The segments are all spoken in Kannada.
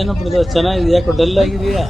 ಏನಪ್ಪ ಚೆನ್ನಾಗಿದೆ, ಯಾಕೋ ಡಲ್ ಆಗಿದೆಯಾ?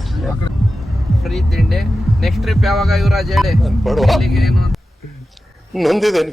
ಫ್ರೀ ತಿಂಡಿ. ನೆಕ್ಸ್ಟ್ ಟ್ರಿಪ್ ಯಾವಾಗ ಯುವರಾಜ್ ಹೇಳಿ? ನೊಂದಿದ್ದೇನೆ.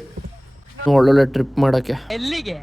ಒಳ್ಳೊಳ್ಳೆ ಟ್ರಿಪ್ ಮಾಡಕ್ಕೆ ಎಲ್ಲಿಗೆ?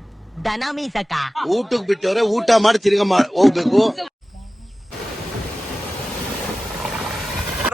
ದನ ಮೀಸಕ ಊಟಕ್ಕೆ ಬಿಟ್ಟವ್ರೆ, ಊಟ ಮಾಡಿ ತಿರ್ಗಾ ಹೋಗ್ಬೇಕು.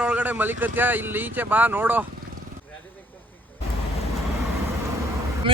ಒಳಗಡೆ ಮಲಿಕತ್ಯ, ಇಲ್ಲಿ ಈಚೆ ಬಾ ನೋಡೋ.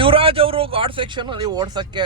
ಯುವರಾಜ್ ಅವರು ಗಾಡ್ ಸೆಕ್ಷನ್ ಅಲ್ಲಿ ಓಡ್ಸಕ್ಕೆ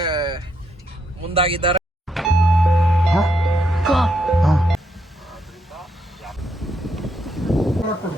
ಮುಂದಾಗಿದ್ದಾರೆ.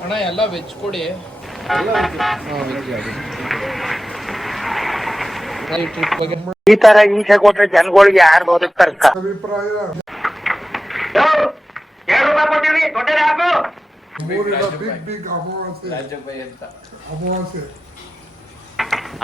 ಅಣ್ಣ ಎಲ್ಲ ವೆಜ್ ಕೊಡಿ. ಈ ತರ ಹಿಂಸೆ ಕೊಟ್ರೆ ಜನಗಳಿಗೆ ಯಾರು ಬದುಕ್ತಾರ?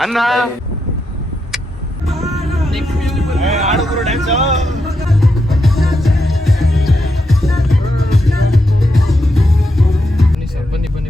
ಅನ್ನ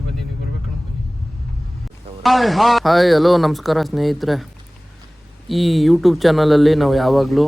ಬನ್ನಿ ನೀವು ಬರ್ಬೇಕಣ್ಣ. ಹಾಯ್ ಹಲೋ ನಮಸ್ಕಾರ ಸ್ನೇಹಿತರೆ. ಈ ಯೂಟ್ಯೂಬ್ ಚಾನಲಲ್ಲಿ ನಾವು ಯಾವಾಗಲೂ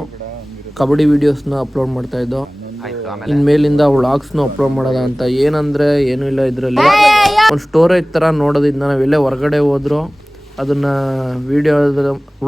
ಕಬಡ್ಡಿ ವೀಡಿಯೋಸ್ನ ಅಪ್ಲೋಡ್ ಮಾಡ್ತಾ ಇದ್ದೋ. ಇನ್ಮೇಲಿಂದ ವ್ಲಾಗ್ಸ್ನ ಅಪ್ಲೋಡ್ ಮಾಡೋದ ಅಂತ. ಏನಂದರೆ ಏನೂ ಇಲ್ಲ, ಇದರಲ್ಲಿ ಒಂದು ಸ್ಟೋರೇಜ್ ಥರ ನೋಡೋದ್ರಿಂದ ನಾವೆಲ್ಲೇ ಹೊರಗಡೆ ಹೋದ್ರು ಅದನ್ನು ವೀಡಿಯೋ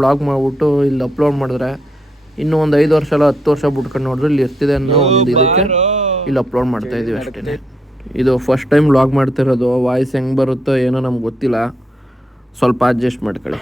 ವ್ಲಾಗ್ ಮಾಡಿಬಿಟ್ಟು ಇಲ್ಲಿ ಅಪ್ಲೋಡ್ ಮಾಡಿದ್ರೆ ಇನ್ನೂ ಒಂದು 5 ವರ್ಷ ಅಲ್ಲ 10 ವರ್ಷ ಬಿಟ್ಕೊಂಡು ನೋಡಿದ್ರೆ ಇಲ್ಲಿ ಇರ್ತಿದೆ ಅನ್ನೋ ಒಂದು ಇದಕ್ಕೆ ಇಲ್ಲಿ ಅಪ್ಲೋಡ್ ಮಾಡ್ತಾ ಇದೀವಿ ಅಷ್ಟೇ. ಇದು ಫಸ್ಟ್ ಟೈಮ್ ವ್ಲಾಗ್ ಮಾಡ್ತಿರೋದು. ವಾಯ್ಸ್ ಹೆಂಗೆ ಬರುತ್ತೋ ಏನೋ ನಮ್ಗೆ ಗೊತ್ತಿಲ್ಲ, ಸ್ವಲ್ಪ ಅಡ್ಜಸ್ಟ್ ಮಾಡ್ಕೊಳ್ಳಿ.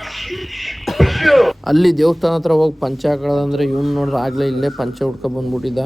ಅಲ್ಲಿ ದೇವಸ್ಥಾನ ಹತ್ರ ಹೋಗಿ ಪಂಚೆ ಹಾಕೊಳ್ಳೋದಂದ್ರೆ ಇವ್ನು ನೋಡ್ರೆ ಆಗಲೇ ಇಲ್ಲೇ ಪಂಚೆ ಹುಡ್ಕೊ ಬಂದ್ಬಿಟ್ಟಿದ್ದ.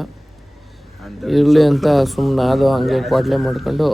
ಇರಲಿ ಅಂತ ಸುಮ್ಮನೆ ಅದು ಹಂಗೆ ಕ್ವಾಟ್ಲೆ ಮಾಡ್ಕೊಂಡು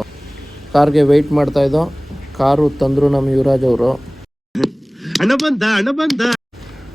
ಕಾರ್ಗೆ ವೆಯ್ಟ್ ಮಾಡ್ತಾಯಿದ್ದೋ. ಕಾರು ತಂದರು ನಮ್ಮ ಯುವರಾಜ್ ಅವರು.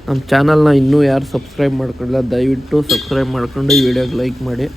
ನಮ್ಮ ಚಾನಲ್ನ ಇನ್ನೂ ಯಾರು ಸಬ್ಸ್ಕ್ರೈಬ್ ಮಾಡ್ಕೊಂಡಿಲ್ಲ ದಯವಿಟ್ಟು ಸಬ್ಸ್ಕ್ರೈಬ್ ಮಾಡ್ಕೊಂಡು ಈ ವಿಡಿಯೋಗೆ ಲೈಕ್ ಮಾಡಿ.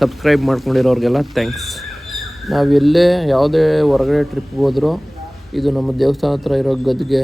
ಸಬ್ಸ್ಕ್ರೈಬ್ ಮಾಡ್ಕೊಂಡಿರೋರಿಗೆಲ್ಲ ಥ್ಯಾಂಕ್ಸ್. ನಾವೆಲ್ಲೇ ಯಾವುದೇ ಹೊರಗಡೆ ಟ್ರಿಪ್ಗೆ ಹೋದರೂ ಇದು ನಮ್ಮ ದೇವಸ್ಥಾನ ಹತ್ರ ಇರೋ ಗದ್ಗೆ,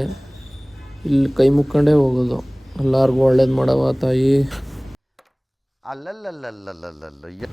ಇಲ್ಲಿ ಕೈ ಮುಕ್ಕೊಂಡೇ ಹೋಗೋದು. ಎಲ್ಲರಿಗೂ ಒಳ್ಳೇದು ಮಾಡವ ತಾಯಿ.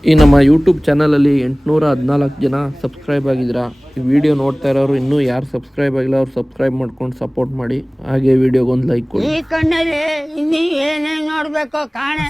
ಈ ನಮ್ಮ ಯೂಟ್ಯೂಬ್ ಚಾನಲಲ್ಲಿ 814 ಜನ ಸಬ್ಸ್ಕ್ರೈಬ್ ಆಗಿದ್ದೀರಾ. ಈ ವಿಡಿಯೋ ನೋಡ್ತಾ ಇರೋರು ಇನ್ನೂ ಯಾರು ಸಬ್ಸ್ಕ್ರೈಬ್ ಆಗಿಲ್ಲ ಅವ್ರು ಸಬ್ಸ್ಕ್ರೈಬ್ ಮಾಡ್ಕೊಂಡು ಸಪೋರ್ಟ್ ಮಾಡಿ. ಹಾಗೆ ವಿಡಿಯೋಗೆ ಒಂದು ಲೈಕ್ ಕೊಡಿ. ಈ ಕಣ್ಣಲ್ಲಿ ಇನ್ನೂ ಏನೇನು ನೋಡ್ಬೇಕು ಕಾಣೆ.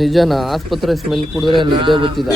ನಿಜನಾ? ಆಸ್ಪತ್ರೆ ಸ್ಮೆಲ್ ಕುಡಿದ್ರೆ ನಿದ್ದೆ ಗೊತ್ತಿದ?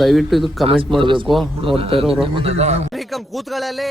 ದಯವಿಟ್ಟು ಇದು ಕಮೆಂಟ್ ಮಾಡಬೇಕು ನೋಡ್ತಾ ಇರೋರು. ಕೂತ್ಗಳಲ್ಲಿ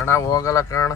ಅಣ್ಣ ಹೋಗಲ್ಲ ಕಾಣ.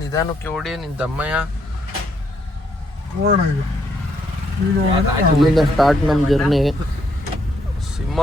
ನಿಧಾನಕ್ಕೆ ಓಡಿ ನಿನ್ ದಮ್ಮಯ್ಯ. ಇಲ್ಲಿಂದ ಸ್ಟಾರ್ಟ್ ನಮ್ಮ ಜರ್ನಿ. ಸಿಂಹ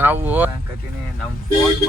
ನಾವು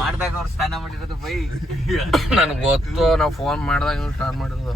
ಮಾಡಿದಾಗ ಅವ್ರು ಸ್ನಾನ ಮಾಡಿರೋದು ಬೈ ನನಗೆ ಗೊತ್ತು. ನಾವು ಫೋನ್ ಮಾಡಿದಾಗ ಸ್ಟಾರ್ಟ್ ಮಾಡಿರೋದು.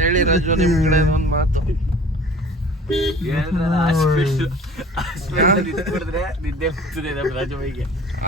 ಹೇಳಿ ರಾಜು, ನಿಮ್ ಕಡೆ ಒಂದು ಮಾತು.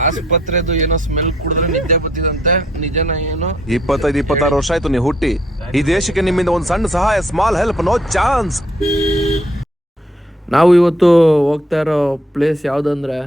ಆಸ್ಪತ್ರೆದು ಏನೋ ಸ್ಮೆಲ್ ಕುಡಿದ್ರೆ ನಿದ್ದೆ ಬರ್ತಿದಂತೆ. ನಿಜನ ಏನು? 25-26 ವರ್ಷ ಆಯ್ತು ನೀವು ಹುಟ್ಟಿ. ಈ ದೇಶಕ್ಕೆ ನಿಮ್ಮಿಂದ ಒಂದು ಸಣ್ಣ ಸಹಾಯ, ಸ್ಮಾಲ್ ಹೆಲ್ಪ್, ನೋ ಚಾನ್ಸ್. ನಾವು ಇವತ್ತು ಹೋಗ್ತಾ ಇರೋ ಪ್ಲೇಸ್ ಯಾವುದಂದ್ರೆ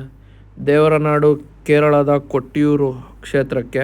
ದೇವರನಾಡು, ಕೇರಳದ ಕೊಟ್ಟಿಯೂರು ಕ್ಷೇತ್ರಕ್ಕೆ.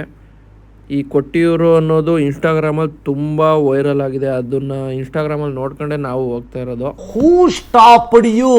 ಈ ಕೊಟ್ಟಿಯೂರು ಅನ್ನೋದು ಇನ್ಸ್ಟಾಗ್ರಾಮಲ್ಲಿ ತುಂಬ ವೈರಲ್ ಆಗಿದೆ. ಅದನ್ನ ಇನ್ಸ್ಟಾಗ್ರಾಮಲ್ಲಿ ನೋಡ್ಕೊಂಡೆ ನಾವು ಹೋಗ್ತಾ ಇರೋದು. ಹೂ ಸ್ಟಾಪ್ಡ್ ಯು?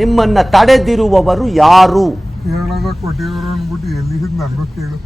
ನಿಮ್ಮನ್ನ ತಡೆದಿರುವವರು ಯಾರು? ಕೇರಳದ ಕೊಟ್ಟಿಯೂರು ಅಂದ್ಬಿಟ್ಟು ಎಲ್ಲಿ ನನಗೂ ಕೇಳು.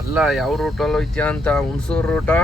ಅಲ್ಲ, ಯಾವ ರೂಟಲ್ಲಿ ಹೋಯ್ತೀಯ ಅಂತ? ಹುಣಸೂರು ರೂಟಾ,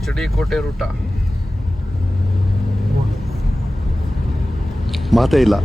HD ಕೋಟೆ ರೂಟಾ? ಮಾತೇ ಇಲ್ಲ.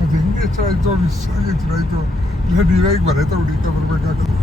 ಅದು ಹೆಂಗೆ ಹೆಚ್ಚಾಯ್ತು, ಮಿಸ್ ಆಗಿತ್ತು. ಇಲ್ಲ ನೀರಾಗಿ ಬರೈತ ಹುಡುಕ್ತಾ ಬರ್ಬೇಕಾಗ್ತದೆ.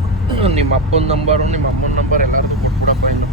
ನಿಮ್ಮ ಅಪ್ಪನ ನಂಬರು ನಿಮ್ಮ ಅಮ್ಮನ ನಂಬರ್ ಎಲ್ಲರೂ ಕೊಟ್ಬಿಡಪ್ಪ. ಇನ್ನು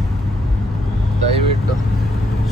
ದಯವಿಟ್ಟು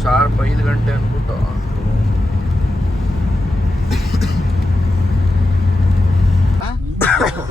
ಶಾರ್ಪ್ 5 ಗಂಟೆ ಅಂದ್ಬಿಟ್ಟು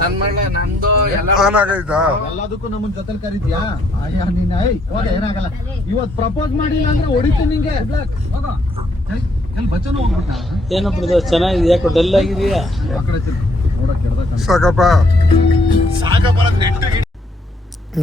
ನನ್ ಮಳೆ ನಂದು ಎಲ್ಲದಕ್ಕೂ ನಮ್ಮನ್ ಜೊತೆ ಕರೀತೀಯಾ? ನೀನ್ ಏನಾಗಲ್ಲ. ಇವತ್ತು ಪ್ರಪೋಸ್ ಮಾಡಿಲ್ಲ ಅಂದ್ರೆ ಹೊಡಿತೀನಿ ನಿಂಗೆ. ಏನಪ್ಪ ಚೆನ್ನಾಗಿದೆ, ಯಾಕೋ ಡಲ್ ಆಗಿದೆಯಾ?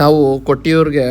ನಾವು ಕೊಟ್ಟಿಯೂರ್ಗೆ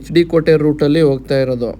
HD ಕೋಟೆ ರೂಟಲ್ಲಿ ಹೋಗ್ತಾ ಇರೋದು.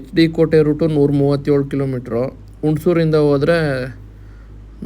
HD ಕೋಟೆ ರೂಟು 137 ಕಿಲೋಮೀಟ್ರು. ಹುಣಸೂರಿಂದ ಹೋದರೆ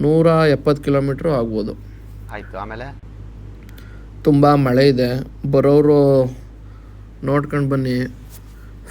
170 ಕಿಲೋಮೀಟ್ರು ಆಗ್ಬೋದು. ಆಯ್ತು. ಆಮೇಲೆ ತುಂಬ ಮಳೆ ಇದೆ. ಬರೋರು ನೋಡ್ಕೊಂಡು ಬನ್ನಿ.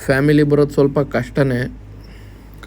ಫ್ಯಾಮಿಲಿ ಬರೋದು ಸ್ವಲ್ಪ ಕಷ್ಟನೇ.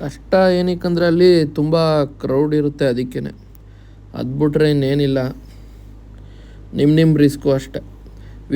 ಕಷ್ಟ ಏನಕ್ಕಂದರೆ ಅಲ್ಲಿ ತುಂಬ ಕ್ರೌಡ್ ಇರುತ್ತೆ, ಅದಕ್ಕೇ. ಅದು ಬಿಟ್ರೆ ಇನ್ನೇನಿಲ್ಲ, ನಿಮ್ಮ ರಿಸ್ಕು ಅಷ್ಟೆ.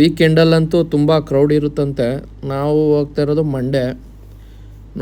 ವೀಕೆಂಡಲ್ಲಂತೂ ತುಂಬ ಕ್ರೌಡ್ ಇರುತ್ತಂತೆ. ನಾವು ಹೋಗ್ತಾ ಇರೋದು ಮಂಡೇ,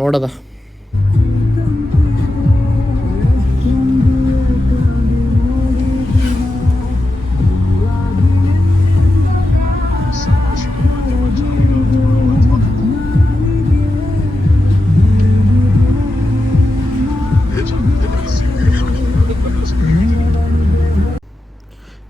ನೋಡೋದ.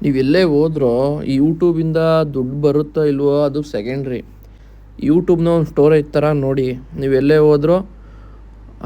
ನೀವೆಲ್ಲೇ ಹೋದ್ರೂ ಈ ಯೂಟ್ಯೂಬಿಂದ ದುಡ್ಡು ಬರುತ್ತೋ ಇಲ್ವೋ ಅದು ಸೆಕೆಂಡ್ರಿ. ಯೂಟ್ಯೂಬ್ನ ಒಂದು ಸ್ಟೋರೇಜ್ ಥರ ನೋಡಿ. ನೀವೆಲ್ಲೇ ಹೋದ್ರೂ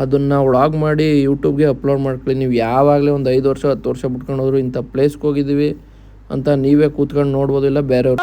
ಅದನ್ನು ವ್ಲಾಗ್ ಮಾಡಿ ಯೂಟ್ಯೂಬ್ಗೆ ಅಪ್ಲೋಡ್ ಮಾಡ್ಕೊಳ್ಳಿ. ನೀವು ಯಾವಾಗಲೇ ಒಂದು 5 ವರ್ಷ 10 ವರ್ಷ ಬಿಟ್ಕೊಂಡು ಹೋದ್ರು ಇಂಥ ಪ್ಲೇಸ್ಗೆ ಹೋಗಿದ್ದೀವಿ ಅಂತ ನೀವೇ ಕೂತ್ಕೊಂಡು ನೋಡ್ಬೋದು, ಇಲ್ಲ ಬೇರೆಯವ್ರು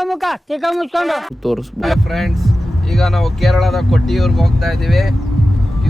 ತೋರಿಸ್ಬೋದು. ಫ್ರೆಂಡ್ಸ್, ಈಗ ನಾವು ಕೇರಳದ ಕೊಟ್ಟಿಯೂರ್ಗೆ ಹೋಗ್ತಾ ಇದ್ದೀವಿ.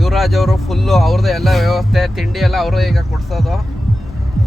ಯುವರಾಜ್ ಅವರು ಫುಲ್ಲು ಅವ್ರದ್ದು ಎಲ್ಲ ವ್ಯವಸ್ಥೆ, ತಿಂಡಿ ಎಲ್ಲ ಅವರೇ ಈಗ ಕೊಡ್ಸೋದು,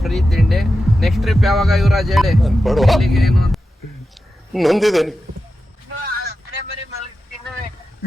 ಫ್ರೀ ತಿಂಡಿ. ನೆಕ್ಸ್ಟ್ ಟ್ರಿಪ್ ಯಾವಾಗ ಯುವರಾಜ್ ಹೇಳಿ? ಏನು ನೊಂದಿದ್ದೇನೆ.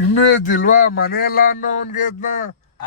ಇನ್ನೂ ಎದ್ದಿಲ್ವಾ? ಮನೆಯಲ್ಲ ಅನ್ನೋ ಅವನ್ಗೆ ಎದ್ನ.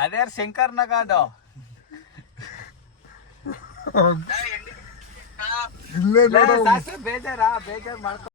ಅದೇ ಶಂಕರ್ನಾಗ ಅದು ಇಲ್ಲೇ ನೋಡು, ಬೇಜಾರ್ ಮಾಡ್ಕೊ.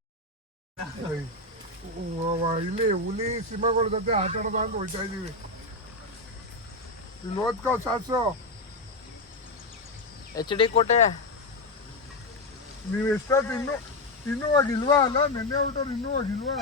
ಇಲ್ಲಿ ಹುಲಿ ಸಿಂಹಗಳ ಜೊತೆ ಆಟ ಆಡೋದ ಅಂತ ಹೋಗ್ತಾ ಇದೀವಿ. ಇಲ್ಲಿ ಓದ್ಕೋ ಸಾಸು. HD ಕೋಟೆ ನೀವು ಎಷ್ಟೊತ್ತು ಇನ್ನೂ ಹೋಗಿಲ್ವಾ? ಅಲ್ಲ ನೆನ್ನೆ ಹೊರಟವ್ರು ಇನ್ನೂ ಹೋಗಿಲ್ವಾ?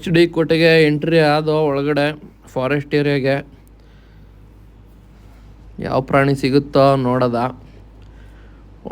HD ಕೋಟೆಗೆ ಎಂಟ್ರಿ ಆದೋ ಒಳಗಡೆ ಫಾರೆಸ್ಟ್ ಏರಿಯಾಗೆ. ಯಾವ ಪ್ರಾಣಿ ಸಿಗುತ್ತೋ ನೋಡೋದ.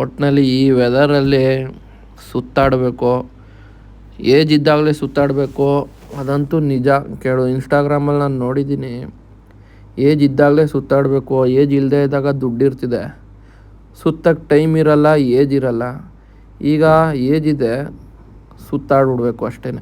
ಒಟ್ಟಿನಲ್ಲಿ ಈ ವೆದರಲ್ಲಿ ಸುತ್ತಾಡಬೇಕು, ಏಜ್ ಇದ್ದಾಗಲೇ ಸುತ್ತಾಡಬೇಕು, ಅದಂತೂ ನಿಜ. ಕೇಳು, ಇನ್ಸ್ಟಾಗ್ರಾಮಲ್ಲಿ ನಾನು ನೋಡಿದ್ದೀನಿ, ಏಜ್ ಇದ್ದಾಗಲೇ ಸುತ್ತಾಡಬೇಕು, ಏಜ್ ಇಲ್ಲದೆ ಇದ್ದಾಗ ದುಡ್ಡಿರ್ತಿದೆ, ಸುತ್ತಕ್ಕೆ ಟೈಮ್ ಇರಲ್ಲ, ಏಜ್ ಇರಲ್ಲ. ಈಗ ಏಜ್ ಇದೆ, ಸುತ್ತಾಡ್ಬಿಡ್ಬೇಕು ಅಷ್ಟೇ.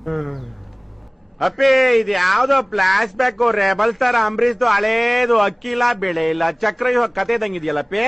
ಅಪ್ಪಿ, ಇದು ಯಾವ್ದೋ ಫ್ಲಾಶ್ ಬ್ಯಾಕ್ ರೆಬಲ್ ತರ ಅಂಬರೀಶ್ದು ಹಳೇದು, ಅಕ್ಕಿಲ್ಲ ಬೆಳೆ ಇಲ್ಲ ಚಕ್ರ ಕತೆ ಇದಂಗಿದೆಯಲ್ಲಪ್ಪಿ.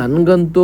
ನನಗಂತೂ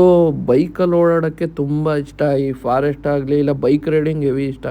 ಬೈಕಲ್ಲಿ ಓಡಾಡೋಕ್ಕೆ ತುಂಬ ಇಷ್ಟ. ಈ ಫಾರೆಸ್ಟ್ ಆಗಲಿ ಇಲ್ಲ ಬೈಕ್ ರೈಡಿಂಗ್ ಹೆವಿ ಇಷ್ಟ.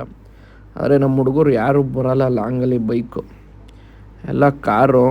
ಆದರೆ ನಮ್ಮ ಹುಡುಗರು ಯಾರೂ ಬರೋಲ್ಲ ಲಾಂಗಲ್ಲಿ, ಬೈಕು ಎಲ್ಲ ಕಾರು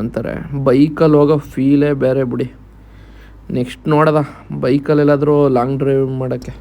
ಅಂತಾರೆ. ಬೈಕಲ್ಲಿ ಹೋಗೋ ಫೀಲೇ ಬೇರೆ ಬಿಡಿ. ನೆಕ್ಸ್ಟ್ ನೋಡೋದ ಬೈಕಲ್ಲೆಲ್ಲಾದರೂ ಲಾಂಗ್ ಡ್ರೈವ್ ಮಾಡೋಕ್ಕೆ.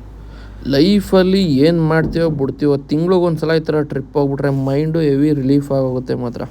ಲೈಫಲ್ಲಿ ಏನು ಮಾಡ್ತೀವೋ ಬಿಡ್ತೀವೋ, ತಿಂಗ್ಳಿಗೊಂದು ಸಲ ಈ ಥರ ಟ್ರಿಪ್ ಹೋಗ್ಬಿಟ್ರೆ ಮೈಂಡು ಹೆವಿ ರಿಲೀಫ್ ಆಗೋಗುತ್ತೆ ಮಾತ್ರ.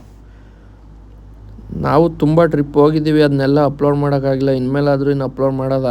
ನಾವು ತುಂಬ ಟ್ರಿಪ್ ಹೋಗಿದ್ದೀವಿ, ಅದನ್ನೆಲ್ಲ ಅಪ್ಲೋಡ್ ಮಾಡೋಕ್ಕಾಗಿಲ್ಲ. ಇನ್ಮೇಲಾದರೂ ಇನ್ನು ಅಪ್ಲೋಡ್ ಮಾಡೋದ.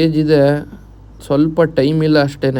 ಏಜ್ ಇದೆ, ಸ್ವಲ್ಪ ಟೈಮ್ ಇಲ್ಲ ಅಷ್ಟೇ.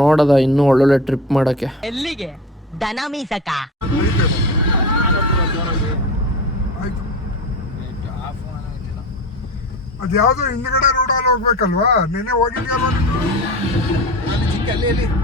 ನೋಡೋದ ಇನ್ನೂ ಒಳ್ಳೊಳ್ಳೆ ಟ್ರಿಪ್ ಮಾಡೋಕ್ಕೆ. ಎಲ್ಲಿಗೆ? ದನ ಮೀಸಕ. ಅದ್ಯಾವ್ದು ಹಿಂದ್ಗಡೆ ರೋಡಲ್ಲಿ ಹೋಗ್ಬೇಕಲ್ವಾ? ನೆನ್ನೆ ಹೋಗಿದ್ಯಲ್ವಾ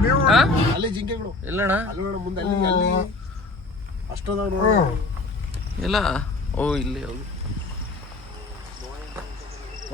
ನೀವು? ಅಲ್ಲಿ ಜಿಂಕೆಗಳು ಎಲ್ಲಣ್ಣ? ಅಲ್ಲಿ ಮುಂದೆ ಅಲ್ಲಿ ಅಷ್ಟೊಂದು ಇಲ್ಲ. ಓ, ಇಲ್ಲಿ ಹೋಗಿ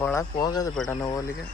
ಒಳಗೆ ಹೋಗೋದು ಬೇಡ ನಾವು ಅಲ್ಲಿಗೆ.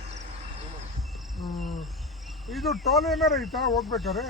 ಇದು ಟೋಲ್ ಏನಾರ ಐತಾ ಹೋಗ್ಬೇಕಾರೆ?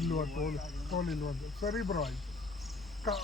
ಇಲ್ವಾ ಟೋಲ್ ಇಲ್ವಂತ? ಸರಿ ಬ್ರೋ, ಆಯ್ತು.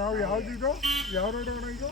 ನಾವು ಯಾವ್ದಿದೋ ಯಾವ ರೋಡ್ ಅಣ್ಣ ಇದು?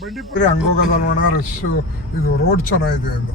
ಬಂಡೀಪುರ. ಹಂಗ ಹೋಗೋದಲ್ವಣ, ರಶ್ಶು. ಇದು ರೋಡ್ ಚೆನ್ನಾಗಿದೆ ಅಂತ.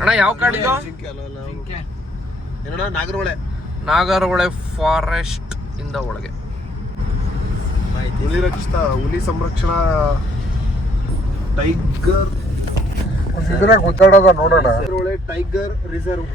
ಅಣ್ಣ ಯಾವ ಕಾಡಿದು? ಏನಣ್ಣ? ನಾಗರಹೊಳೆ ಫಾರೆಸ್ಟ್ ಇಂದ ಒಳಗೆ. ಹುಲಿ ಸಂರಕ್ಷಣಾ ಟೈಗರ್ ಇದ್ರಾಗ ಗೊತ್ತಾಡೋದ ನೋಡೋಣ. Tiger reserve.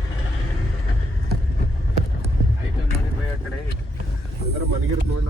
ಮನೆಗಿರ್ ನೋಡ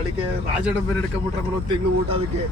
ಅಳಿಕೆ ರಾಜಡ ಬೇರೆ ಹಿಡ್ಕೊಂಡ್ಬಿಟ್ರೆ ಒಂದು ತಿಂಗಳು ಊಟ ಅದಕ್ಕೆ.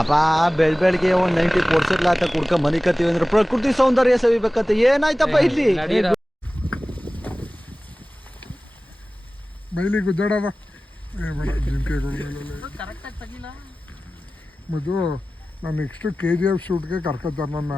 ಅಪ್ಪ ಬೆಳಗ್ಗೆ ಒಂದ್ 90 ಕೊಡ್ಸಿರ್ಲ ಅಂತ ಕುಡ್ಕ ಮನಿ ಕತ್ತೀವಿ ಅಂದ್ರೆ ಪ್ರಕೃತಿ ಸೌಂದರ್ಯ ಸವಿಬೇಕಂತ ಏನಾಯ್ತಪ್ಪ ಇಲ್ಲಿ? ಬೈಲಿ ಗುದ್ದಾಡೋದ ಜಿಂಕೆಗಳು. ಮದು, ನಾನು ನೆಕ್ಸ್ಟ್ KGF ಶೂಟ್ಗೆ ಕರ್ಕೊತಾರೆ ನನ್ನ.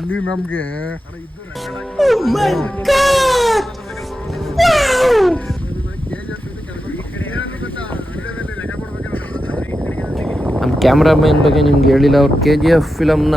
ಇಲ್ಲಿ ನಮ್ಗೆ ನಮ್ಮ ಕ್ಯಾಮ್ರಾಮ್ಯಾನ್ ಬಗ್ಗೆ ನಿಮ್ಗೆ ಹೇಳಿಲ್ಲ, ಅವ್ರು KGF ಫಿಲಮ್ನ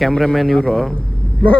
ಕ್ಯಾಮ್ರಾಮ್ಯಾನ್ ಇವರು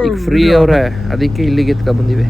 ಈಗ ಫ್ರೀ ಅವ್ರೆ, ಅದಕ್ಕೆ ಇಲ್ಲಿಗೆ ಎತ್ಕೊ ಬಂದಿವೆ.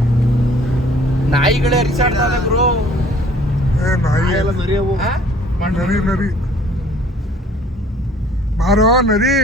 ನಾಯಿಗಳೇ ರಿಸಾಡ್ತಾವೆ ಬ್ರೋ. ನಾಯಿ ಎಲ್ಲ ನರಿ ಅವು. ನರಿ ಬಾರೋ ನರಿ.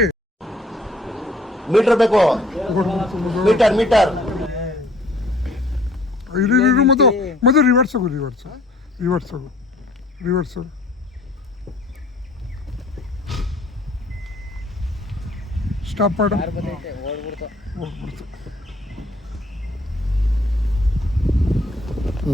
ಮೀಟರ್ ಬೇಕು, ಮೀಟರ್ ಇರು ಮೊದಲು ರಿವರ್ಸ್ ಹೋಗು. ಸ್ಟಾಪ್ ಮಾಡು.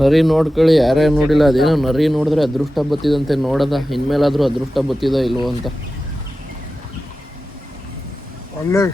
ನರಿ ನೋಡ್ಕೊಳ್ಳಿ, ಯಾರ್ಯಾರು ನೋಡಿಲ್ಲ. ಅದೇನೋ ನರಿ ನೋಡಿದ್ರೆ ಅದೃಷ್ಟ ಬತ್ತಿದಂತೆ, ನೋಡದ ಇನ್ಮೇಲಾದ್ರೂ ಅದೃಷ್ಟ ಬತ್ತಿದೋ ಇಲ್ವೋ ಅಂತ. ಒಳ್ಳೆ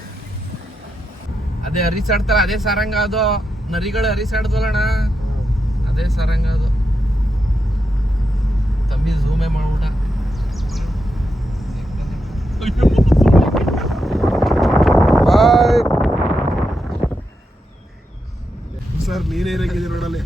ಅದೇ ಹರಿಸಾಡ್ತಾರ, ಅದೇ ಸಾರಂಗ ಅದು. ನರಿಗಳು ಹರಿಸಾಡ್ದಲ್ಲಣ್ಣ, ಅದೇ ಸಾರಂಗ ಅದು. ತಮ್ಮಿ ಝೂಮೇ ಮಾಡ್ಬಿಟ್ಟ. ಬಾಯ್ ಸರ್, ನೀನೇ ಇರಂಗಿದೆ ನೋಡಲ್ಲಿ.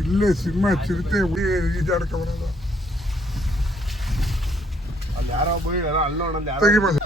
ಇಲ್ಲೇ ಸಿನಿಮಾ ಚಿರತೆ ಈಜಾಡ್ಕೊಂಬರೋದು. ಅಲ್ಲಿ ಯಾರೋ ಅಲ್ಲಿ ನೋಡಲ್ಲಿ ತೆಗಿಬೋದು.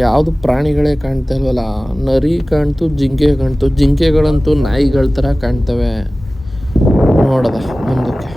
ಯಾವುದು ಪ್ರಾಣಿಗಳೇ ಕಾಣ್ತಾ ಇಲ್ವಲ್ಲ. ನರಿ ಕಾಣ್ತು, ಜಿಂಕೆ ಕಾಣ್ತು. ಜಿಂಕೆಗಳಂತೂ ನಾಯಿಗಳ ಥರ ಕಾಣ್ತವೆ. ನೋಡದ ಮುಂದಕ್ಕೆ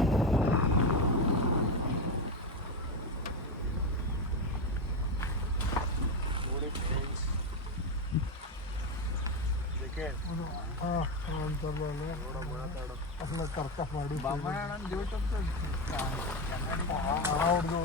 ಅವ್ರದ್ದು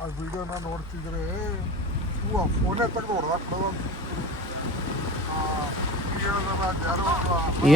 ಆ ವಿಡಿಯೋನ ನೋಡ್ತಿದ್ರೆ ಫೋನೇ ತೆಗೆದು ಹೊಡೆದಾಕ್ಬಿಡೋದು.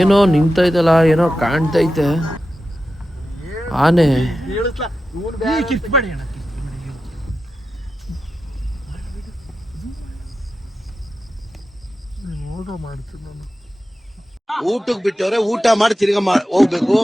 ಏನೋ ನಿಂತೈತಲ್ಲ, ಏನೋ ಕಾಣ್ತೈತೆ. ಆನೆ ನೋಡೋ ಮಾಡ್ತೀನಿ ನಾನು. ಊಟಕ್ಕೆ ಬಿಟ್ಟವ್ರೆ, ಊಟ ಮಾಡಿ ತಿರ್ಗಾ ಹೋಗ್ಬೇಕು.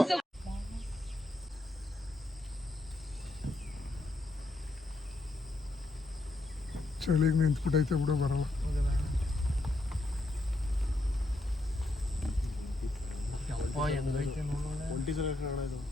ಚಳಿಗೆ ನಿಂತ್ಬಿಟ್ಟೈತೆ ಬಿಡು, ಬರಲ್ಲ.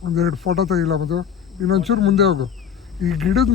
ಒಂದೆರಡು ಫೋಟೋ ತೆಗಿಲ್ಲ ಮದು. ಇನ್ನೊಂಚೂರು ಮುಂದೆ ಹೋಗು. ಈ ಗಿಡದ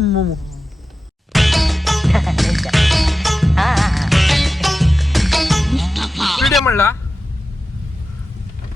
ವಿಡಿಯೋ ಮಾಡಲ.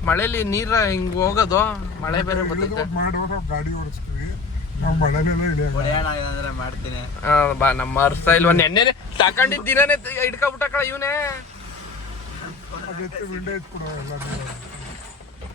ಮಳೆಲಿ ನೀರ ಹಿಂಗ್ ಹೋಗೋದು, ಮಳೆ ಬೇರೆ ಬರ್ತೈತೆ. ಮಾಡುವಾಗ ಗಾಡಿ ಓಡಿಸ್ತೀವಿ ನಾವು, ಮಳೆಲೆಲ್ಲ ಇಳಿಯೋಣ. ಮಾಡ್ತೀನಿ. ಬಾ, ನಮ್ಮ ಅರ್ಥ ಇಲ್ವ. ನೆನ್ನೆ ತಕೊಂಡಿದ್ದ ದಿನನೇ ಹಿಡ್ಕೊಬಿಟ್ಟಕಳ ಇವನೇ. ವಿಂಡೋ ಎತ್ಕೊಡೋ ಎಲ್ಲ.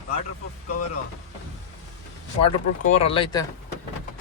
Water proof cover. Water proof cover ಅಲ್ಲ ಐತೆ,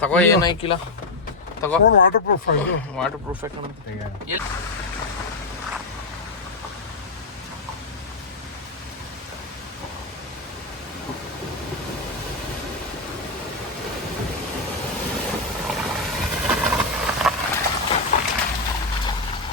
ತಗೋ. ಏನಾಯ್ಕಿಲ್ಲ ತಗೋ. ವಾಟರ್ ಪ್ರೂಫ್ ಇದು. ವಾಟರ್ ಪ್ರೂಫ್ ಯಾಕಂತ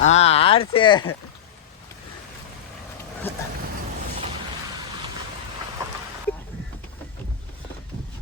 ಆರ್ಸಿ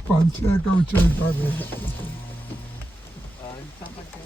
ಪಂಚೆ ಕೌಚ ಇದ್ದಾರೆ.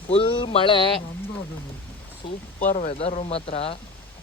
ಫುಲ್ ಮಳೆ, ಸೂಪರ್ ವೆದರ್ ಮಾತ್ರ.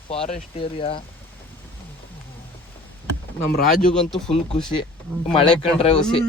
Forest area. ನಮ್ಮ ರಾಜುಗಂತೂ ಫುಲ್ ಖುಷಿ. ಮಳೆ ಕಂಡ್ರೆ ಖುಷಿ.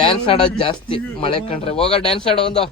ಡ್ಯಾನ್ಸ್ ಆಡೋದು ಜಾಸ್ತಿ ಮಳೆ ಕಂಡ್ರೆ. ಹೋಗ ಡ್ಯಾನ್ಸ್ ಆಡೋ ಒಂದು.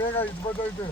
ಬೇಗ ಇದು ಬಂದೈತೆ.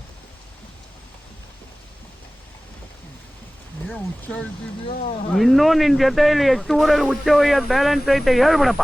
ಹುಚ್ಚ ಇದ್ದಿದ್ಯಾ? ಇನ್ನೂ ನಿನ್ ಜೊತೆಯಲ್ಲಿ ಎಷ್ಟು ಊರಲ್ಲಿ ಹುಚ್ಚ ಒಯ್ಯೋದು ಬ್ಯಾಲೆನ್ಸ್ ಐತೆ ಹೇಳ್ಬಿಡಪ್ಪ.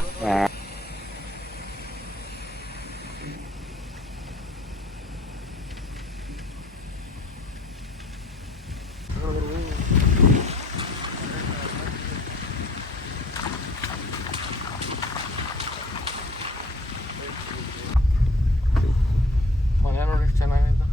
ಮನೆ ನೋಡಿ ಎಷ್ಟು ಚೆನ್ನಾಗೈತೆ.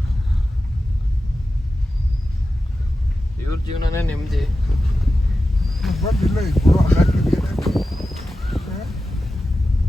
ಇವ್ರ ಜೀವನನೇ ನೆಮ್ಮದಿ.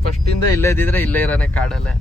ಫಸ್ಟಿಂದ ಇಲ್ಲೇ ಇದ್ದಿದ್ರೆ ಇಲ್ಲೇ ಇರೋನೆ ಕಾಡಲ್ಲೇ.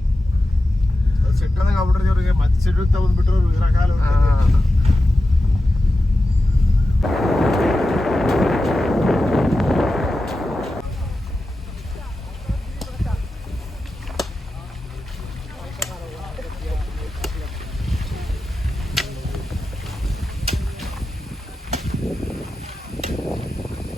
ಸೆಟ್ಟದಾಗ ಆಗ್ಬಿಟ್ರೆ ಅವ್ರಿಗೆ ಮತ್ತೆ ಸಿಟ್ಟು ತಗೊಂಡ್ಬಿಟ್ರು ಇರಕಾಲ.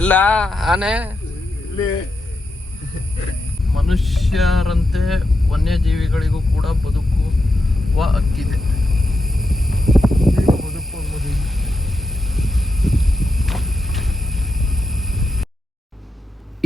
ಎಲ್ಲ ಆನೆ ಮನುಷ್ಯರಂತೆ ವನ್ಯಜೀವಿಗಳಿಗೂ ಕೂಡ ಬದುಕುವ ಹಕ್ಕಿದೆ.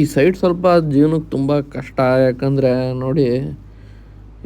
ಈ ಸೈಡ್ ಸ್ವಲ್ಪ ಜೀವನಕ್ಕೆ ತುಂಬ ಕಷ್ಟ, ಯಾಕಂದರೆ ನೋಡಿ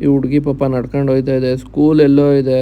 ಈ ಹುಡುಗಿ ಪಾಪ ನಡ್ಕೊಂಡು ಹೋಗ್ತಾ ಇದೆ, ಸ್ಕೂಲ್ ಎಲ್ಲೋ ಇದೆ,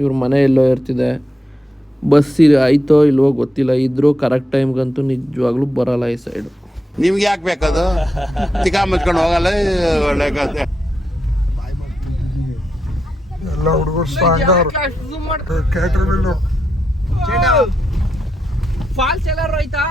ಇವ್ರ ಮನೆ ಎಲ್ಲೋ ಇರ್ತಿದೆ, ಬಸ್ ಆಯ್ತೋ ಇಲ್ವೋ ಗೊತ್ತಿಲ್ಲ, ಇದ್ರೂ ಕರೆಕ್ಟ್ ಟೈಮ್ಗಂತೂ ನಿಜವಾಗ್ಲೂ ಬರಲ್ಲ ಈ ಸೈಡು. ನಿಮ್ಗೆ ಯಾಕೆ ಬೇಕದು? ಚಿಕ್ಕ ಮುಚ್ಕೊಂಡು ಹೋಗಲ್ಲ. ಒಳ್ಳೆ ಕತೆ. ಎಲ್ಲ ಹುಡುಗರು ಸ್ಟ್ರಾಂಗ್ ಅವ್ರು. ಕ್ಯಾಟ್ರಿಬಿಲ್ಲು ಫಾಲ್ಸ್ ಎಲ್ಲಾರು ಆಯ್ತಾ?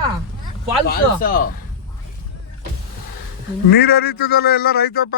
ಫಾಲ್ಸ್ ನೀರ್ ಹರಿತದಲ್ಲ ಎಲ್ಲ ರೈತಪ್ಪ.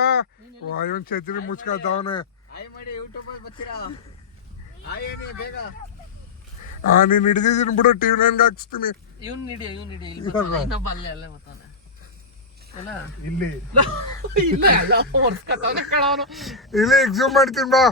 ಇವನ್ ಛತ್ರಿ ಮುಚ್ಕೊತಾವನೆ. ನೀನ್ ಹಿಡಿದಿದ್ದೀನಿ ಬಿಡು, ಟಿವಿ ನೈನ್ಗೆ ಹಾಕ್ಸ್ತೀನಿ. ಇಲ್ಲಿ ಎಕ್ಸಾಮ್ ಮಾಡ್ತೀನಿ ಬಾ.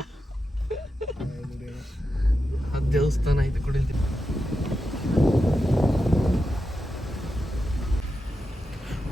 ದೇವಸ್ಥಾನ ಐತೆ ಕುಡಿಲ್ತಿ.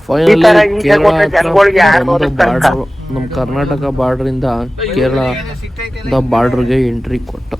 ಫೈನಲಿ ನಮ್ಮ ಕರ್ನಾಟಕ ಬಾರ್ಡರ್ ಇಂದ ಕೇರಳದ ಬಾರ್ಡರ್ಗೆ ಎಂಟ್ರಿ ಕೊಟ್ಟು.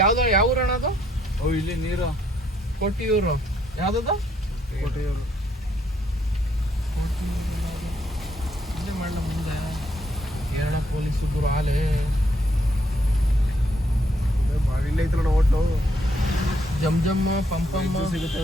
ಯಾವ್ದು ಯಾವ ಊರಣ ಅದು? ಇಲ್ಲಿ ನೀರು ಕೊಟ್ಟಿಯೂರು. ಯಾವ್ದದು? ಕೊಟ್ಟಿಯೂರು. ಮುಂದೆ ಕೇರಳ ಪೊಲೀಸ್ ಒಬ್ಬರು ಆಲೆ ಇಲ್ಲ ಐತಲ್ಲ ಒಟ್ಟು ಜಮ್ ಜಮ್ ಪಂಪಮ್ಮ ಸಿಗುತ್ತೆ.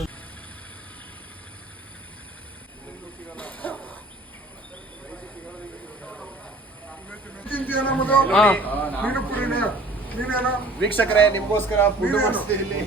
ವೀಕ್ಷಕರೇ, ನಿಮ್ಗೋಸ್ಕರ ಫುಡ್ ಮಾಡಿಸ್ತೀನಿ.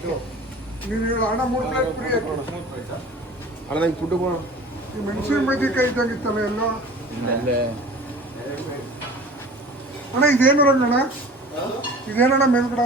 ಹಣ 3 ಪ್ಲೇಟ್ ಫ್ರೀ ಆಯ್ತು. ಅಲ್ಲ ನಂಗೆ ಫುಡ್ ಮೆಣಸಿನ ಬಜ್ಜಿಕಾಯಿ ಇದ್ದಂಗಿತ್ತಲ್ಲ ಎಲ್ಲ. ಅಣ್ಣ ಇದೇನು ರಂಗಣ್ಣ? ಇದೇನಣ್ಣ ಮೇಲ್ಗಡೆ?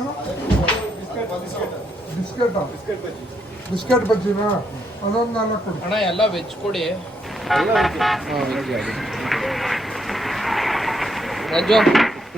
ಬಿಸ್ಕೆಟ್ ಬಜ್ಜಿನಾ? ಅದೊಂದು 4 ಕೊಡಿ ಅಣ್ಣ. ಎಲ್ಲ ವೆಜ್ ಕೊಡಿ. ರಾಜು,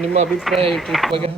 ನಿಮ್ಮ ಅಭಿಪ್ರಾಯ ಈ ಟ್ರಿಪ್ ಬಗ್ಗೆ?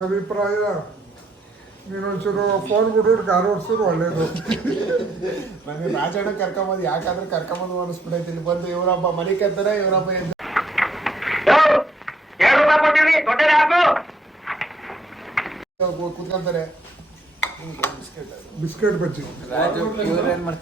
ಅಭಿಪ್ರಾಯ ನೀನೊಂಚೂರು ಫೋನ್ ಬಿಡೋರು ಕಾರು ಓಡಿಸೋರು ಒಳ್ಳೇದು. ನನಗೆ ರಾಜಣ್ಣ ಕರ್ಕೊಂಬಂದು ಯಾಕಾದ್ರೆ ಕರ್ಕೊಂಬಂದು ಅನಿಸ್ಬಿಟ್ಟೈತಿ. ಇಲ್ಲಿ ಬಂದು ಇವರೊಬ್ಬ ಮನೆ ಕತ್ತಾರೆ, ಇವರೊಬ್ಬ ಕೂತ್ಕೊಂತಾರೆ. ಬಿಸ್ಕೆಟ್ ಬಜ್ಜಿ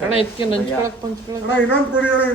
ಅಣ್ಣ, ಇದಕ್ಕೆ ನಂಚ್ಕೊಳಕ್ ಪಂಚ್ಕೊಳಕ್ ಅಣ್ಣ ಇನ್ನೊಂದು ಕೊಡಿ ಅಣ್ಣ.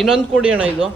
ಇನ್ನೊಂದು ಕೊಡಿ ಅಣ್ಣ. ಇದು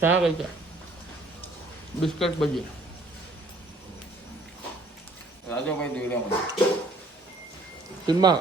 ಚೆನ್ನಾಗೈತೆ ಬಿಸ್ಕೆಟ್ ಬಜ್ಜಿ. ಸಿನಿಮಾ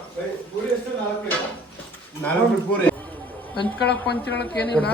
ಹಂಚ್ಕೊಳಕ್ ಪಂಚ್ಕೊಳಕ್ ಏನಿಲ್ಲ,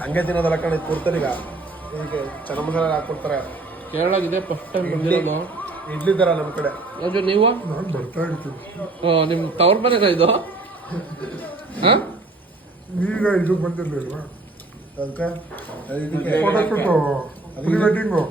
ಹಂಗೆ ತಿನ್ನೋದಲ್ಲ ಕಣ. ಕೊಡ್ತಾರೆ ಈಗ ಚೆನ್ನ ಮಸಾಲ ಹಾಕೊಡ್ತಾರೆ. ಕೇರಳಗಿದೆ ಫಸ್ಟ್ ಟೈಮ್ ಬಂದಿರೋದು. ಇಡ್ಲಿ ತರ ನಮ್ಮ ಕಡೆ. ರಾಜು, ನೀವು ನಾನು ಬರ್ತಾ ಇರ್ತೀನಿ. ನಿಮ್ ತವ್ರ ಮನೆಗ ಇದು? ಈಗ ಇದು ಬಂದಿರ್ಲಿಲ್ವಾ ಅದಕ್ಕೆ photo pre wedding?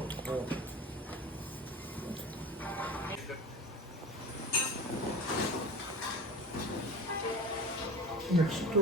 Next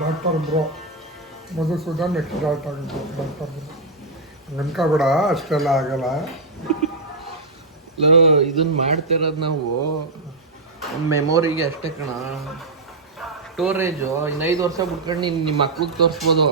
doctor bro Madhusudan. Next doctor bro. ಅನ್ಕೋಬೇಡ, ಅಷ್ಟೆಲ್ಲ ಆಗಲ್ಲ. ಇದನ್ನ ಮಾಡ್ತಿರೋದು ನಾವು ಮೆಮೊರಿಗೆ ಅಷ್ಟೇ ಕಣ. ಸ್ಟೋರೇಜು ಇನ್ನು 5 ವರ್ಷ ಬಿಟ್ಕೊಂಡು ನಿಮ್ಮ ಮಕ್ಳಿಗೆ ತೋರಿಸ್ಬೋದು.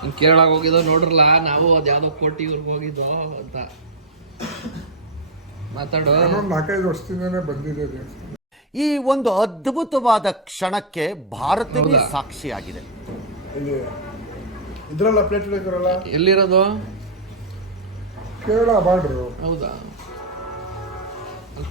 ಇನ್ನು ಕೇರಳಕ್ಕೆ ಹೋಗಿದ್ದೋ ನೋಡ್ರಲ್ಲ, ನಾವು ಅದು ಯಾವುದೋ ಕೋಟಿಯೂರ್ಗೆ ಹೋಗಿದ್ದೋ ಅಂತ ಮಾತಾಡೋ. 4-5 ವರ್ಷದಿಂದನೇ ಬಂದಿದೆ ದೇವಸ್ಥಾನ. ಈ ಒಂದು ಅದ್ಭುತವಾದ ಕ್ಷಣಕ್ಕೆ ಭಾರತವೇ ಸಾಕ್ಷಿಯಾಗಿದೆ. ಇದ್ರಲ್ಲ ಪ್ಲೇಟ್ ಇರಲ್ಲ. ಎಲ್ಲಿರೋದು? ಕೇರಳ ಬಾರ್ಡ್ರು. ಹೌದಾ?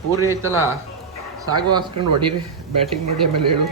ಪೂರಿ ಐತಲ್ಲ, ಸಾಗು ಹಾಸ್ಕೊಂಡು ಹೊಡೀರಿ, ಬ್ಯಾಟಿಂಗ್ ಮಾಡಿ ಆಮೇಲೆ ಹೇಳು.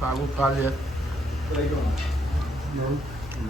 ಸಾಗು ಕಾಲಿ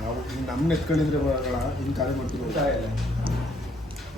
ನಾವು ನಮ್ಮನ್ನ ಎತ್ಕೊಂಡಿದ್ರೆ ಬರಲ್ಲ, ಹಿಂಗೆ ಖಾಲಿ ಮಾಡ್ತೀವಿ.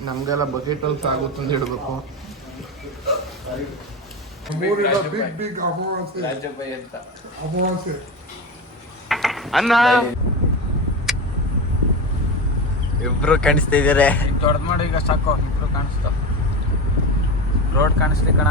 ನಮಗೆಲ್ಲ ಬಕೆಟಲ್ಲಿ ಸಾಗು ತಂದು ಇಡಬೇಕು. ಬಿಗ್ ಅಮಾವಾಸ್ಯೆ ಅಣ್ಣ ಇಬ್ರು ಕಾಣಿಸ್ತಾ ಇದಾರೆ. ದೊಡ್ಡ ಮಾಡಿ ಈಗ ಸಾಕು, ಇಬ್ರು ಕಾಣಿಸ್ತಾವ. ರೋಡ್ ಕಾಣಿಸ್ಲಿ ಕಣ.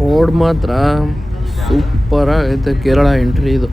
ರೋಡ್ ಮಾತ್ರ ಸೂಪರ್ ಆಗೈತೆ. ಕೇರಳ ಎಂಟ್ರಿ ಇದು.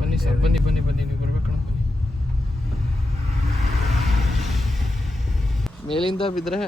ಬನ್ನಿ ಸರ್, ಬನ್ನಿ ನೀವು ಬರ್ಬೇಕಣ್ಣ. ಮೇಲಿಂದ ಬಿದ್ದರೆ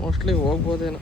ಮೋಸ್ಟ್ಲಿ ಹೋಗ್ಬೋದೇನೋ.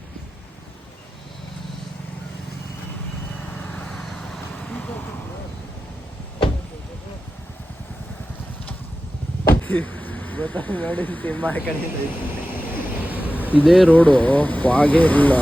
ಇದೇ ರೋಡು ಫಾಗೇ ಇಲ್ಲ.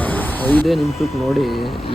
5 ನಿಮಿಷಕ್ಕೆ ನೋಡಿ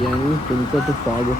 ಹೆಂಗೆ ತುಂಬ್ಕೊತು ಫಾಗು.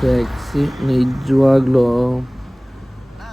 ಟ್ಯಾಕ್ಸಿ ನಿಜವಾಗ್ಲೂ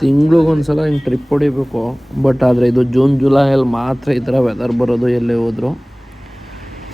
ತಿಂಗ್ಳಿಗೊಂದ್ಸಲ ಹಿಂಗೆ ಟ್ರಿಪ್ ಹೊಡಿಬೇಕು. ಬಟ್ ಆದರೆ ಇದು ಜೂನ್ ಜುಲೈಯಲ್ಲಿ ಮಾತ್ರ ಈ ಥರ ವೆದರ್ ಬರೋದು. ಎಲ್ಲೇ ಹೋದ್ರು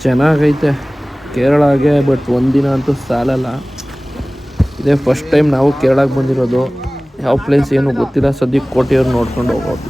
ಚೆನ್ನಾಗೈತೆ ಕೇರಳಗೆ. ಬಟ್ ಒಂದಿನ ಅಂತೂ ಸಾಲಲ್ಲ. ಇದೇ ಫಸ್ಟ್ ಟೈಮ್ ನಾವು ಕೇರಳಕ್ಕೆ ಬಂದಿರೋದು. ಯಾವ ಪ್ಲೇಸ್ ಏನು ಗೊತ್ತಿಲ್ಲ. ಸದ್ಯಕ್ಕೆ ಕೋಟೆಯವ್ರು ನೋಡ್ಕೊಂಡು ಹೋಗೋದು.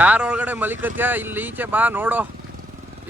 ಕಾರ್ ಒಳಗಡೆ ಮಲಿಕತ್ಯ, ಇಲ್ಲಿ ಈಚೆ ಬಾ ನೋಡೋ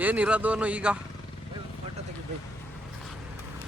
ಏನಿರೋದು. ಈಗ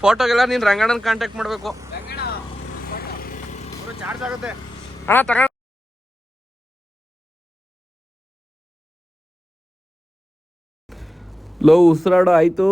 ಫೋಟೋಗೆಲ್ಲ ನೀನು ರಂಗಣ್ಣನ ಕಾಂಟ್ಯಾಕ್ಟ್ ಮಾಡಬೇಕು. ಚಾರ್ಜ್ ಆಗುತ್ತೆ ಅಣ್ಣ ತಗೊಂಡು ಲೋ ಉಸಿರಾಡೋ ಆಯ್ತು.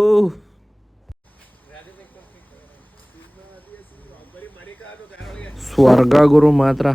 ಸ್ವರ್ಗ ಗುರು ಮಾತ್ರ.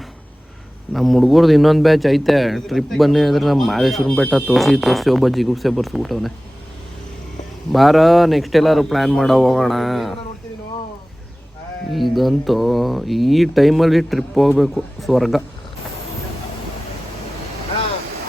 ನಮ್ಮ ಹುಡುಗರ್ದು ಇನ್ನೊಂದು ಬ್ಯಾಚ್ ಐತೆ. ಟ್ರಿಪ್ ಬನ್ನಿ ಅಂದರೆ ನಮ್ಮ ಮಾದೇಶ್ವರನ ಬೆಟ್ಟ ತೋರಿಸಿ ಒಬ್ಬ ಜಿಗುಪ್ಸೆ ಬರ್ಸ್ಬಿಟ್ಟವನೆ. ಬಾರ ನೆಕ್ಸ್ಟ್ ಎಲ್ಲಾರು ಪ್ಲ್ಯಾನ್ ಮಾಡೋ ಹೋಗೋಣ. ಇದಂತೂ ಈ ಟೈಮಲ್ಲಿ ಟ್ರಿಪ್ ಹೋಗ್ಬೇಕು. ಸ್ವರ್ಗ.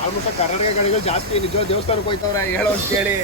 ಆಲ್ಮೋಸ್ಟ್ ಕರ್ನಾಟಕ ಗಾಡಿಗಳು ಜಾಸ್ತಿ ನಿಜ ದೇವಸ್ಥಾನಕ್ಕೆ ಹೋಯ್ತವ್ರೆ ಹೇಳೋ ಅಂತ ಕೇಳಿ.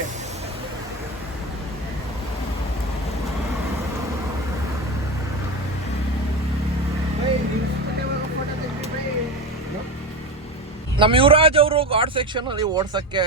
ನಮ್ಮ ಯುವರಾಜ್ ಅವರು ಗಾಡ್ ಸೆಕ್ಷನ್ ಅಲ್ಲಿ ಓಡ್ಸಕ್ಕೆ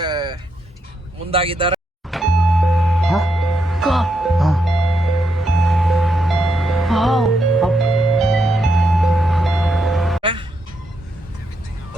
ಮುಂದಾಗಿದ್ದಾರೆ.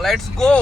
Let's go.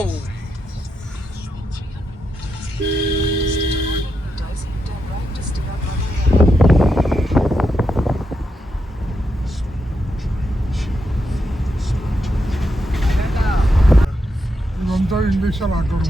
ಇಂಗ್ಲೀಷಲ್ಲಿ ಹಾಕೋರು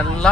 ಎಲ್ಲ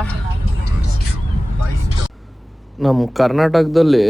ನಮ್ಮ ಕರ್ನಾಟಕದಲ್ಲಿ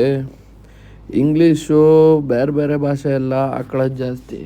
ಇಂಗ್ಲೀಷು ಬೇರೆ ಬೇರೆ ಭಾಷೆ ಎಲ್ಲ ಹಾಕೊಳ್ಳೋದು ಜಾಸ್ತಿ.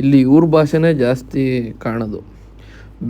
ಇಲ್ಲಿ ಇವ್ರ ಭಾಷೆನೇ ಜಾಸ್ತಿ ಕಾಣೋದು.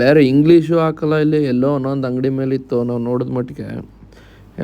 ಬೇರೆ ಇಂಗ್ಲೀಷು ಹಾಕಲ್ಲ. ಇಲ್ಲಿ ಎಲ್ಲೋ ಒಂದೊಂದು ಅಂಗಡಿ ಮೇಲೆ ಇತ್ತು ನಾವು ನೋಡಿದ ಮಟ್ಟಿಗೆ.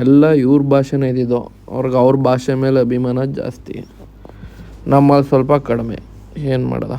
ಎಲ್ಲ ಇವ್ರ ಭಾಷೆನೇ ಇದ್ದಿದ್ದು. ಅವ್ರಿಗೆ ಅವ್ರ ಭಾಷೆ ಮೇಲೆ ಅಭಿಮಾನ ಜಾಸ್ತಿ. ನಮ್ಮಲ್ಲಿ ಸ್ವಲ್ಪ ಕಡಿಮೆ. ಏನು ಮಾಡೋದ.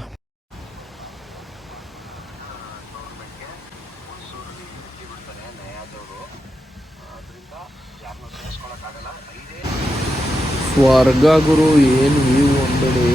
ಸ್ವರ್ಗ ಗುರು. ಏನು ವ್ಯೂ ಅಂಬೇಡಿ.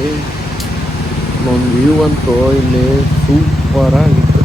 ಒಂದು ವ್ಯೂ ಅಂತೂ ಇಲ್ಲಿ ಸೂಪರ್ ಆಗಿತ್ತು.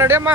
ನಡಿಯಮ್ಮ.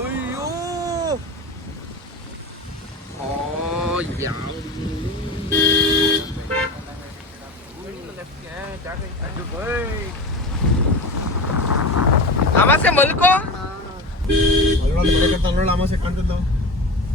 ಅಯ್ಯೋ ಅಮಾಸೆ ಮಲ್ಕೋ. ಅಮಾಸೆ ಕಾಣ್ತಿದ್ದಾವ.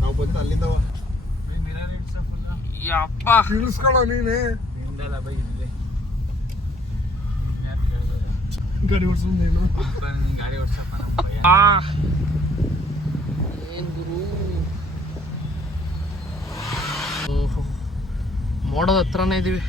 ನಾವು ಬಂದು ಅಲ್ಲಿಂದ ಯಪ್ಪ ತಿಳಿಸ್ಕೊಳ್ಳೋ ನೀನೇ. ಗಾಡಿ ಓಡಿಸೋದು ನೀನು. ಗಾಡಿ ಓಡಿಸಪ್ಪ. ಏನ್ ಗುರು. ಮೋಡದ ಹತ್ರನೇ ಇದೀವಿ.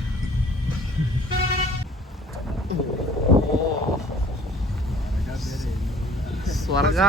ಸ್ವರ್ಗ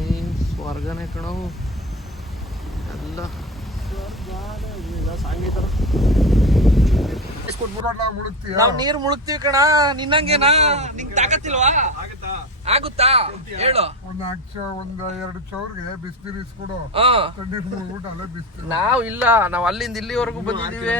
ಏನ್ ಸ್ವರ್ಗನೇ ಕಣವು ಎಲ್ಲ. ನಾವ್ ನೀರ್ ಮುಳುಗ್ತೀವಿ ಕಣ, ನಿನ್ನಂಗೇನಾ? ನಿಂಗ್ ತಾಕತ್ತಿಲ್ವಾ? ಆಗುತ್ತಾ ಹೇಳು. ಒಂದ್ 2 ಚೌರ್ಗೆ ಬಿಸಿನೀರು ಇಸ್ಕೊಡು. ತಣ್ಣೀರ್ ಮುಳುಗ್ಬಿಟ್ಟು ಅಲ್ಲೇ ಬಿಸ್ತೀವಿ. ನಾವ್ ಇಲ್ಲ, ನಾವ್ ಅಲ್ಲಿಂದ ಇಲ್ಲಿವರೆಗೂ ಬಂದಿದೀವಿ,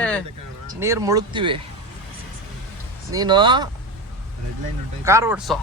ನೀರ್ ಮುಳುಗ್ತೀವಿ. ನೀನು ಕಾರ್ ಓಡ್ಸೋ.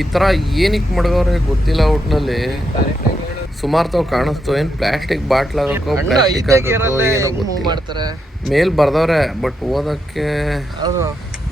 ಈ ತರ ಏನಕ್ಕೆ ಮಡಗವ್ರೆ ಗೊತ್ತಿಲ್ಲ. ಒಟ್ನಲ್ಲಿ ಸುಮಾರು ತಾವ್ ಕಾಣಿಸ್ತು. ಏನ್ ಪ್ಲಾಸ್ಟಿಕ್ ಬಾಟ್ಲ್ ಆಗಕ್ಕೋ ಪ್ಲಾಸ್ಟಿಕ್ ಆಗಕ್ಕೋ ಏನೋ ಗೊತ್ತಿಲ್ಲ. ಮೇಲ್ ಬರ್ದವ್ರೆ, ಬಟ್ ಓದಕ್ಕೆ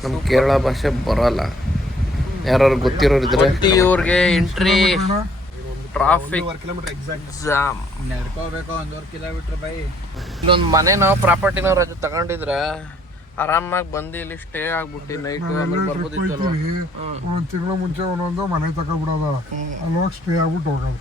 ನಮ್ ಕೇರಳ ಭಾಷೆ ಬರಲ್ಲ. ಯಾರು ಗೊತ್ತಿರೋರು ಇದ್ರೆ ಇವ್ರಿಗೆ ಎಂಟ್ರಿ ಟ್ರಾಫಿಕ್ ಜಾಮ್. ಇಲ್ಲೊಂದ್ ಮನೆನೋ ಪ್ರಾಪರ್ಟಿನೋ ರಜೆ ತಗೊಂಡಿದ್ರೆ ಆರಾಮಾಗಿ ಬಂದು ಇಲ್ಲಿ ಸ್ಟೇ ಆಗ್ಬಿಟ್ಟು ನೈಟ್ ಆಮೇಲೆ ಬರ್ಬೋದಿತ್ತಲ್ವ. ಒಂದ್ ತಿಂಗಳ ಮುಂಚೆ ಒಂದೊಂದು ಮನೆ ತಗೊಂಡ್ಬಿಡೋದ, ಅಲ್ಲಿ ಹೋಗಿ ಸ್ಟೇ ಆಗ್ಬಿಟ್ಟು ಹೋಗೋದು.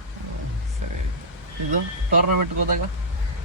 ಇದು ಟೂರ್ನಮೆಂಟ್ಗೆ ಹೋದಾಗ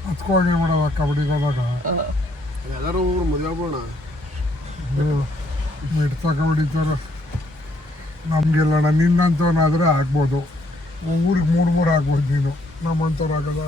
ಅದಕ್ಕೂ ಹಾಗೆ ಮಾಡೋದ, ಕಬಡ್ಡಿಗೆ ಹೋದಾಗ ಎಲ್ಲರೂ ಮದುವೆ ಹೋಗೋಣ. ಮಿಡ್ತ ಕಬಡ್ಡಿತಾರ ನಮ್ಗೆಲ್ಲಣ್ಣ. ನಿನ್ನಂತವನಾದ್ರೆ ಆಗ್ಬೋದು, ಊರಿಗೆ 3 ಆಗ್ಬೋದು. ನೀನು ನಮ್ಮಂತವ್ರು ಆಗದ.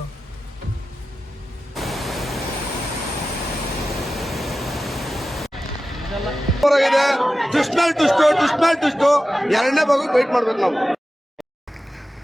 ಎರಡನೇ ಭಾಗಕ್ಕೆ ವೆಯ್ಟ್ ಮಾಡ್ಬೇಕು ನಾವು.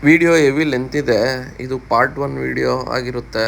ವಿಡಿಯೋ ಹೆವಿ ಲೆಂತ್ ಇದೆ. ಇದು ಪಾರ್ಟ್ 1 ವಿಡಿಯೋ ಆಗಿರುತ್ತೆ.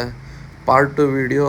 ಪಾರ್ಟ್ 2 ವಿಡಿಯೋ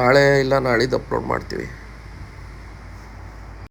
ನಾಳೆ ಇಲ್ಲ ನಾಳಿದ್ದು ಅಪ್ಲೋಡ್ ಮಾಡ್ತೀವಿ.